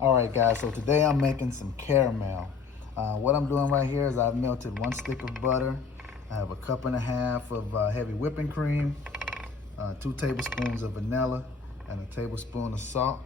All right, guys, so today I'm making some caramel. What I'm doing right here is I've melted 1 stick of butter. I have a 1.5 cups of heavy whipping cream, 2 tablespoons of vanilla, and a tablespoon of salt,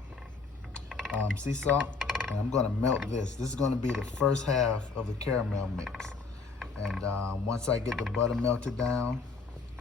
sea salt. And I'm gonna melt this. This is gonna be the first half of the caramel mix. And once I get the butter melted down,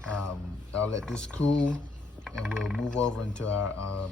I'll let this cool and we'll move over into our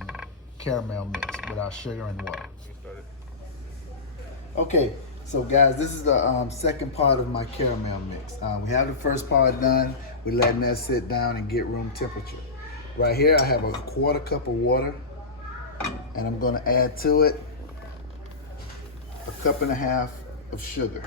caramel mix with our sugar and water. Okay, so guys, this is the second part of my caramel mix. We have the first part done. We're letting that sit down and get room temperature. Right here, I have a 1/4 cup of water, and I'm gonna add to it a 1.5 cups of sugar.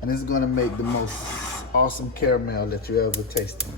And this is gonna make the most awesome caramel that you ever tasted.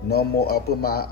No more, I'll put my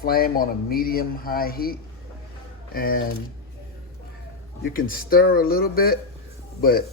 flame on a medium-high heat, and you can stir a little bit, but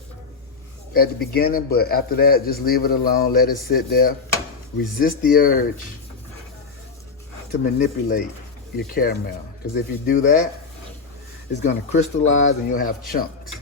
at the beginning, but after that, just leave it alone, let it sit there. Resist the urge to manipulate your caramel, because if you do that, it's gonna crystallize and you'll have chunks.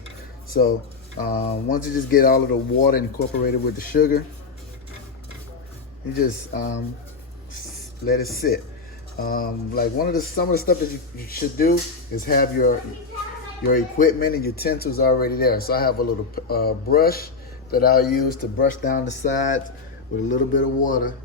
So once you just get all of the water incorporated with the sugar, you just let it sit. Like some of the stuff that you should do is have your equipment and utensils already there. So I have a little brush that I'll use to brush down the sides with a little bit of water.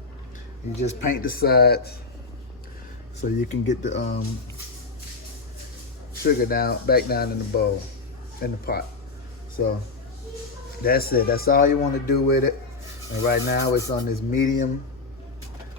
You just paint the sides so you can get the sugar back down in the bowl, in the pot. So that's it. That's all you want to do with it. And right now it's on this medium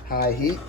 high heat.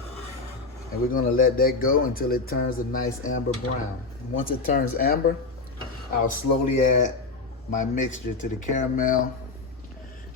And we're gonna let that go until it turns a nice amber brown. Once it turns amber, I'll slowly add my mixture to the caramel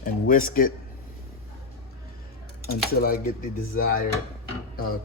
and whisk it until I get the desired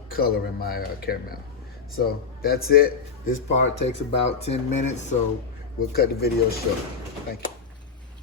color in my caramel. So that's it. This part takes about 10 minutes, so we'll cut the video short. Thank you.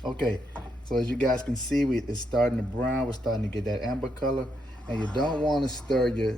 Okay, so as you guys can see, it's starting to brown. We're starting to get that amber color, and you don't want to stir your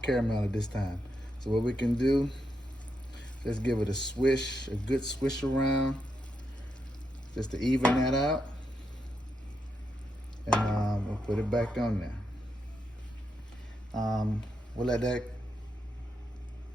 caramel at this time. So what we can do, just give it a swish, a good swish around, just to even that out. And we'll put it back on there. We'll let that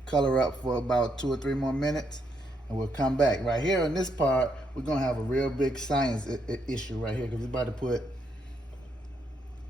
color up for about 2 or 3 more minutes, and we'll come back. Right here on this part, we're gonna have a real big science issue right here, because we're about to put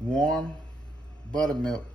warm buttermilk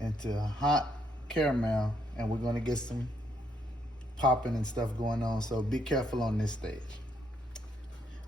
into a hot caramel, and we're gonna get some popping and stuff going on, so be careful on this stage.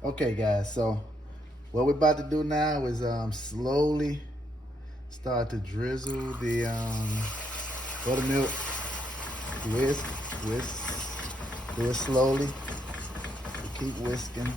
Okay guys, so what we're about to do now is slowly start to drizzle the buttermilk. Whisk, do it slowly. Keep whisking.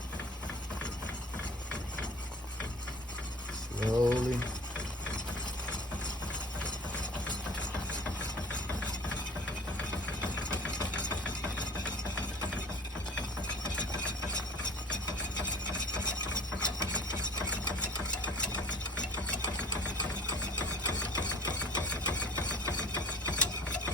Slowly.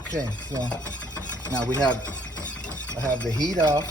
Okay, so now I have the heat off.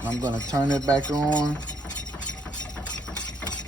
I'm gonna turn it back on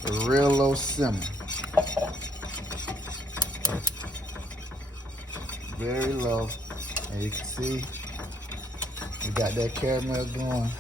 a real low simmer. Very low. And you can see we got that caramel going.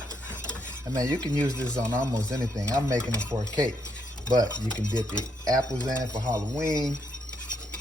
I mean, you can use this on almost anything. I'm making it for a cake, but you can dip your apples in it for Halloween.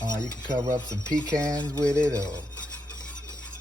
You can cover up some pecans with it, or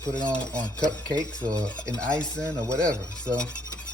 put it on cupcakes or in icing or whatever. So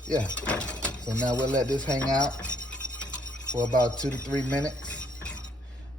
yeah, so now we'll let this hang out for about 2 to 3 minutes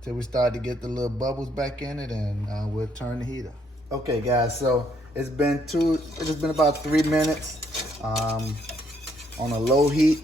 till we start to get the little bubbles back in it, and we'll turn the heat up. Okay guys, so it's been about 3 minutes on a low heat.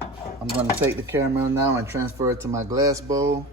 I'm gonna take the caramel now and transfer it to my glass bowl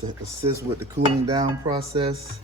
to assist with the cooling down process.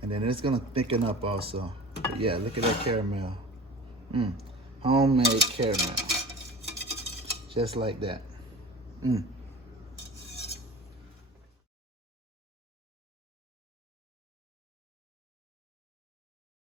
And then it's gonna thicken up also. But yeah, look at that caramel. Homemade caramel. Just like that.